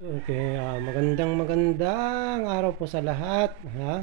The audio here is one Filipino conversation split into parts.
Okay, magandang araw po sa lahat, ha?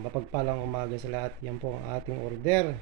Mapagpalang umaga sa lahat. Yan po ang ating order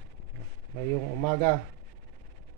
ngayong umaga.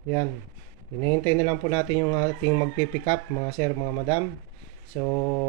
Yan. Hinihintay na lang po natin yung ating magpipick up, mga sir, mga madam. So,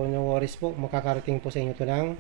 no worries po. Makakarating po sa inyo ito ng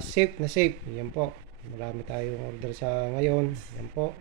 safe na safe. Yan po. Marami tayong order sa ngayon. Yan po.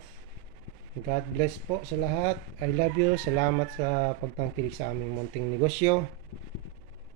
God bless po sa lahat. I love you. Salamat sa pagtangkilik sa aming munting negosyo.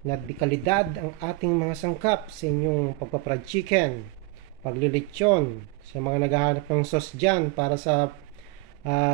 Nagdekalidad ang ating mga sangkap sa inyong pagpaprad chicken, paglilitsyon, sa mga naghahanap ng sauce dyan para sa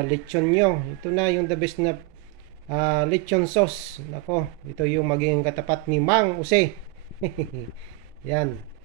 lechon nyo. Ito na yung the best na lechon sauce. Nako, ito yung maging katapat ni Mang Use. Yan.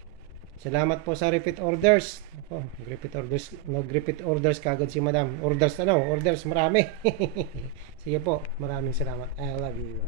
Salamat po sa repeat orders. Ako, nag-repeat orders kagad si Madam. Orders marami. Sige po, maraming salamat. I love you.